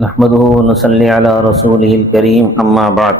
نحمده ونصلي على رسوله الكريم اما بعد۔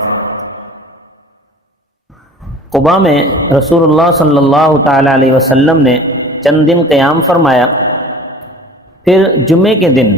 قباء میں رسول اللہ صلی اللہ تعالی علیہ وسلم نے چند دن قیام فرمایا، پھر جمعے کے دن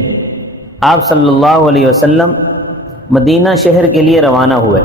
آپ صلی اللہ علیہ وسلم مدینہ شہر کے لیے روانہ ہوئے۔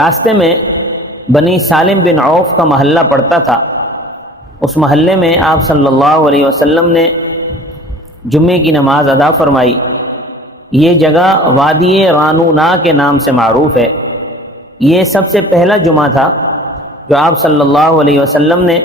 راستے میں بنی سالم بن عوف کا محلہ پڑتا تھا۔ اس محلے میں آپ صلی اللہ علیہ وسلم نے جمعے کی نماز ادا فرمائی۔ یہ جگہ وادی رانونا کے نام سے معروف ہے۔ یہ سب سے پہلا جمعہ تھا جو آپ صلی اللہ علیہ وسلم نے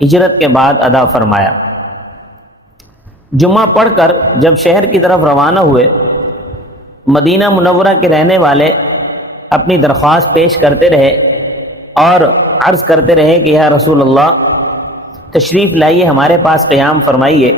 ہجرت کے بعد ادا فرمایا۔ جمعہ پڑھ کر جب شہر کی طرف روانہ ہوئے، مدینہ منورہ کے رہنے والے اپنی درخواست پیش کرتے رہے اور عرض کرتے رہے کہ یا رسول اللہ تشریف لائیے، ہمارے پاس قیام فرمائیے،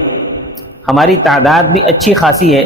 ہماری تعداد بھی اچھی خاصی ہے،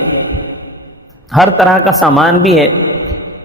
ہر طرح کا سامان بھی ہے،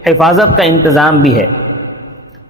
حفاظت کا انتظام بھی ہے۔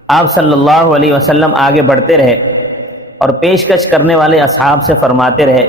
آپ صلی اللہ علیہ وسلم آگے بڑھتے رہے اور پیشکش کرنے والے اصحاب سے فرماتے رہے،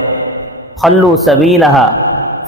خلو سبیلہا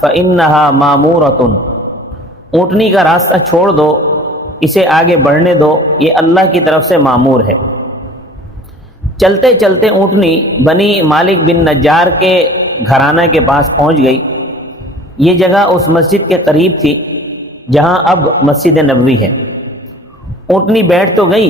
فإنہا مامورۃ، اونٹنی کا راستہ چھوڑ دو، اسے آگے بڑھنے دو، یہ اللہ کی طرف سے مامور ہے۔ چلتے چلتے اونٹنی بنی مالک بن نجار کے گھرانہ کے پاس پہنچ گئی۔ یہ جگہ اس مسجد کے قریب تھی جہاں اب مسجد نبوی ہے۔ اونٹنی بیٹھ تو گئی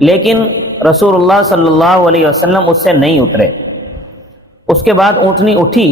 لیکن رسول اللہ صلی اللہ علیہ وسلم اس سے نہیں اترے۔ اس کے بعد اونٹنی اٹھی،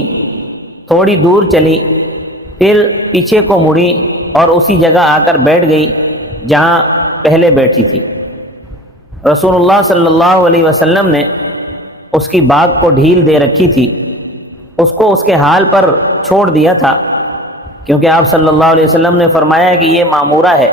تھوڑی دور چلی، پھر پیچھے کو مڑی اور اسی جگہ آ کر بیٹھ گئی جہاں پہلے بیٹھی تھی۔ رسول اللہ صلی اللہ علیہ وسلم نے اس کی باگ کو ڈھیل دے رکھی تھی، اس کو اس کے حال پر چھوڑ دیا تھا، کیونکہ آپ صلی اللہ علیہ وسلم نے فرمایا کہ یہ مامورہ ہے،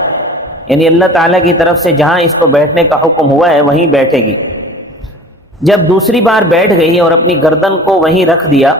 یعنی اللہ تعالیٰ کی طرف سے جہاں اس کو بیٹھنے کا حکم ہوا ہے وہیں بیٹھے گی۔ جب دوسری بار بیٹھ گئی اور اپنی گردن کو وہیں رکھ دیا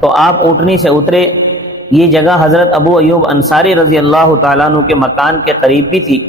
تو آپ اونٹنی سے اترے۔ یہ جگہ حضرت ابو ایوب انصاری رضی اللہ تعالیٰ عنہ کے مکان کے قریب بھی تھی،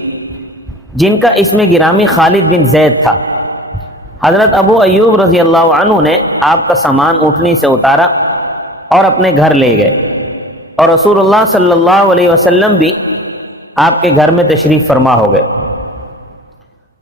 جن کا اسم گرامی خالد بن زید تھا۔ حضرت ابو ایوب رضی اللہ عنہ نے آپ کا سامان اونٹنی سے اتارا اور اپنے گھر لے گئے، اور رسول اللہ صلی اللہ علیہ وسلم بھی آپ کے گھر میں تشریف فرما ہو گئے۔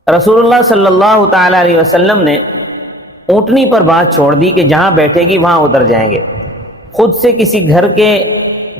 رسول اللہ صلی اللہ تعالی علیہ وسلم نے اونٹنی پر بات چھوڑ دی کہ جہاں بیٹھے گی وہاں اتر جائیں گے۔ خود سے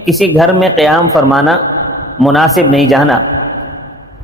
کسی گھر میں قیام فرمانا مناسب نہیں جانا۔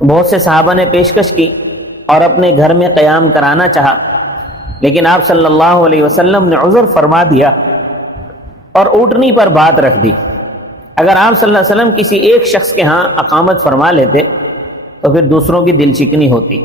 بہت سے صحابہ نے پیشکش کی اور اپنے گھر میں قیام کرانا چاہا، لیکن آپ صلی اللہ علیہ وسلم نے عذر فرما دیا اور اونٹنی پر بات رکھ دی۔ اگر آپ صلی اللہ علیہ وسلم کسی ایک شخص کے ہاں اقامت فرما لیتے تو پھر دوسروں کی دل چکنی ہوتی۔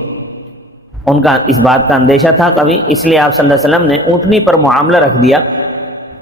ان کا اس بات کا اندیشہ تھا کبھی، اس لیے آپ صلی اللہ علیہ وسلم نے اونٹنی پر معاملہ رکھ دیا۔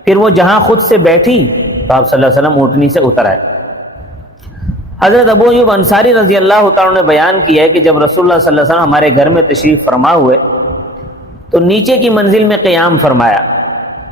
پھر وہ جہاں خود سے بیٹھی تو آپ صلی اللہ علیہ وسلم اونٹنی سے اتر آئے۔ حضرت ابو ایوب انصاری رضی اللہ تعالیٰ نے بیان کیا ہے کہ جب رسول اللہ صلی اللہ علیہ وسلم ہمارے گھر میں تشریف فرما ہوئے تو نیچے کی منزل میں قیام فرمایا،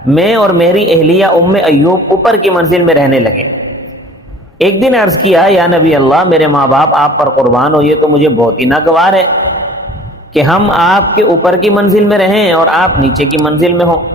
میں اور میری اہلیہ ام ایوب اوپر کی منزل میں رہنے لگے۔ ایک دن عرض کیا، یا نبی اللہ، میرے ماں باپ آپ پر قربان ہو، یہ تو مجھے بہت ہی ناگوار ہے کہ ہم آپ کے اوپر کی منزل میں رہیں اور آپ نیچے کی منزل میں ہوں۔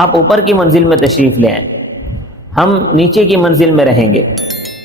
آپ اوپر کی منزل میں تشریف لے آئیں، ہم نیچے کی منزل میں رہیں گے۔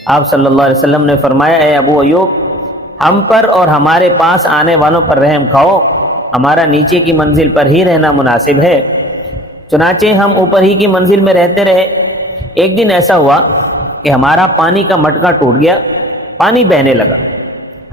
آپ صلی اللہ علیہ وسلم نے فرمایا، اے ابو ایوب، ہم پر اور ہمارے پاس آنے والوں پر رحم کھاؤ، ہمارا نیچے کی منزل پر ہی رہنا مناسب ہے۔ چنانچہ ہم اوپر ہی کی منزل میں رہتے رہے۔ ایک دن ایسا ہوا کہ ہمارا پانی کا مٹکا ٹوٹ گیا، پانی بہنے لگا۔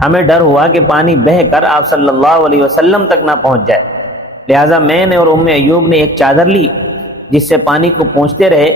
ہمیں ڈر ہوا کہ پانی بہہ کر آپ صلی اللہ علیہ وسلم تک نہ پہنچ جائے، لہٰذا میں نے اور ام ایوب نے ایک چادر لی جس سے پانی کو پہنچتے رہے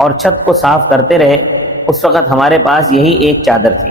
اور چھت کو صاف کرتے رہے۔ اس وقت ہمارے پاس یہی ایک چادر تھی۔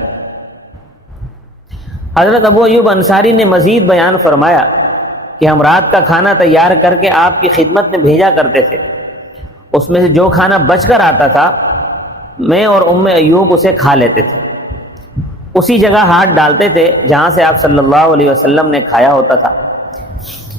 حضرت ابو ایوب انصاری نے مزید بیان فرمایا کہ ہم رات کا کھانا تیار کر کے آپ کی خدمت میں بھیجا کرتے تھے، اس میں سے جو کھانا بچ کر آتا تھا میں اور ام ایوب اسے کھا لیتے تھے، اسی جگہ ہاتھ ڈالتے تھے جہاں سے آپ صلی اللہ علیہ وسلم نے کھایا ہوتا تھا۔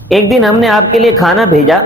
ایک دن ہم نے آپ کے لیے کھانا بھیجا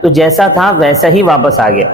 تو جیسا تھا ویسا ہی واپس آ گیا۔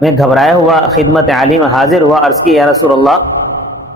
میں گھبرایا ہوا خدمت عالی میں حاضر ہوا، عرض کی، یا رسول اللہ،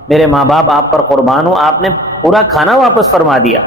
میرے ماں باپ آپ پر قربان ہو، آپ نے پورا کھانا واپس فرما دیا،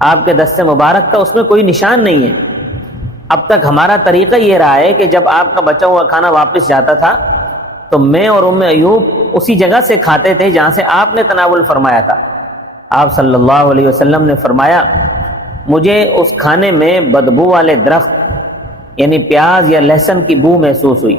آپ کے دست مبارک کا اس میں کوئی نشان نہیں ہے۔ اب تک ہمارا طریقہ یہ رہا ہے کہ جب آپ کا بچا ہوا کھانا واپس جاتا تھا تو میں اور ام ایوب اسی جگہ سے کھاتے تھے جہاں سے آپ نے تناول فرمایا تھا۔ آپ صلی اللہ علیہ وسلم نے فرمایا مجھے اس کھانے میں بدبو والے درخت یعنی پیاز یا لہسن کی بو محسوس ہوئی،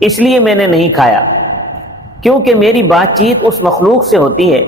اس لیے میں نے نہیں کھایا، کیونکہ میری بات چیت اس مخلوق سے ہوتی ہے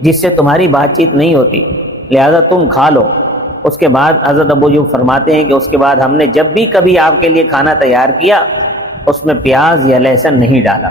جس سے تمہاری بات چیت نہیں ہوتی، لہذا تم کھا لو۔ اس کے بعد حضرت ابو ایوب فرماتے ہیں کہ اس کے بعد ہم نے جب بھی کبھی آپ کے لیے کھانا تیار کیا اس میں پیاز یا لہسن نہیں ڈالا۔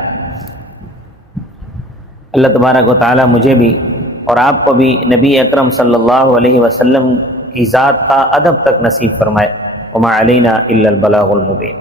اللہ تبارک و تعالی مجھے بھی اور آپ کو بھی نبی اکرم صلی اللہ علیہ وسلم کی ذات کا ادب تک نصیب فرمائے۔ وما علینا الا البلاغ المبین۔